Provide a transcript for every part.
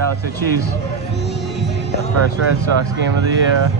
Galaxy Cheese. Our first Red Sox game of the year.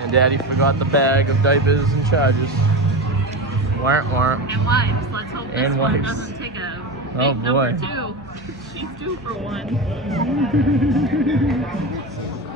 And Daddy forgot the bag of diapers and charges. Warrant. And wipes. Let's hope this And one wipes. doesn't take a big Oh, boy. number 2. She's due for one.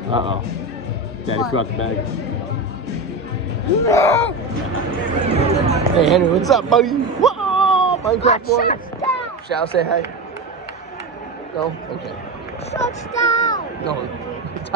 Uh-oh. Daddy forgot the bag. Hey, Henry, what's up, buddy? Whoa! Minecraft boy. Shall I say hi? No? Okay. Touchdown! No.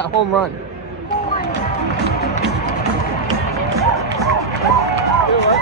Home run. You know what?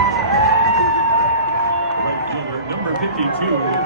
Right fielder number 52,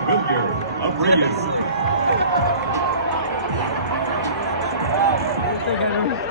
William of Reyes.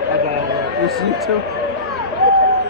I got you sleep too?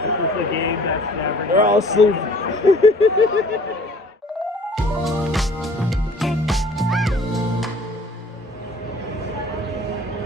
This is the game that's never. They're all asleep.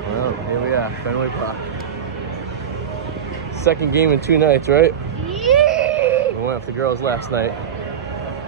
Well, here we are, Fenway Park. Second game in 2 nights, right? Yeah! We went with the girls last night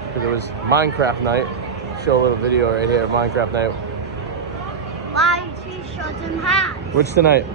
because it was Minecraft night. Show a little video right here, Minecraft night. My t-shirts and hats. Which tonight?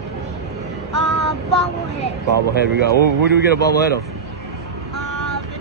Bobblehead. Bobblehead we got. Who do we get a bobblehead of?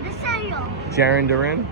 The cereal. Jaron Duran.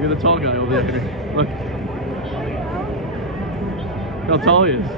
Look at the tall guy over there. Look. How tall he is.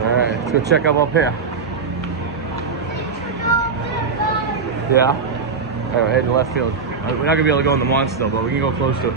Alright, let's go check up here. Yeah? Alright, we're heading to left field. We're not gonna be able to go in the monster, but we can go close to it.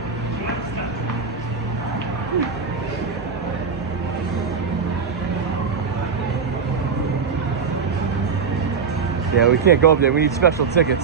Yeah, we can't go up there. We need special tickets.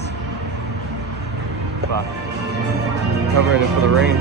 But covering it for the rain.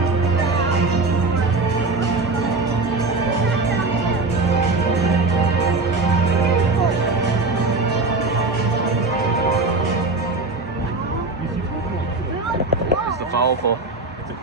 It's the foul pole.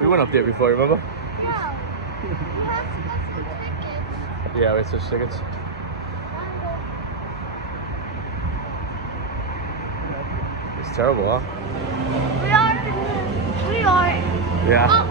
We went up there before, remember? Yeah, we had such tickets. It's terrible, huh? We are. Yeah.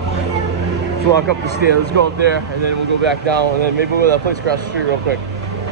Let's walk up the stairs. Let's go up there, and then we'll go back down, and then maybe we'll go to that place across the street real quick.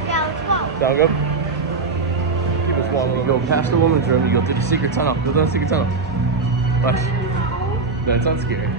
Yeah, let's go. Sound good? Keep us walking. You go past the woman's room, you go through the secret tunnel. Go down the secret tunnel. Watch. That's not scary.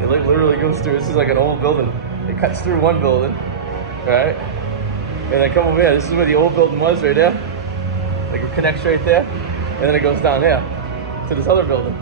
It like literally goes through. This is like an old building. It cuts through one building, right? And then come over here. This is where the old building was, right there. Like it connects right there, and then it goes down here to this other building.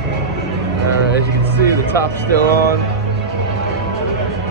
As you can see, the top's still on.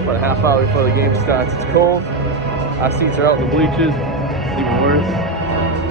About a half hour before the game starts. It's cold. Our seats are out in the bleachers. It's even worse.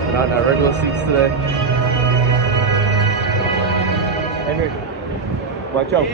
We're not in our regular seats today. Henry, watch out.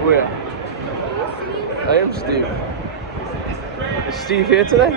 Oh yeah. I am Steve. Is Steve here today?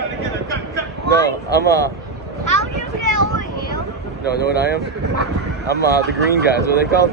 No, I'm How do you know you? no, know what I am? I'm the green guys. What are they called?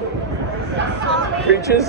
Creatures?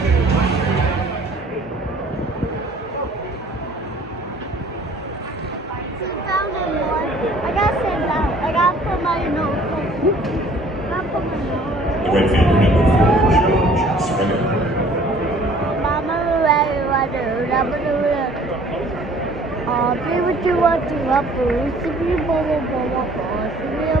The right fielder number 4, George Springer.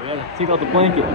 We gotta take out the blanket.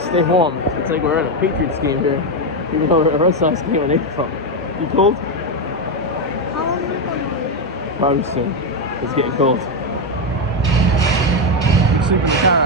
Stay warm. It's like we're at a Patriots game here. Even though we're at a Red Sox game in April. You cold? Probably soon. It's getting cold. You sleep in the car.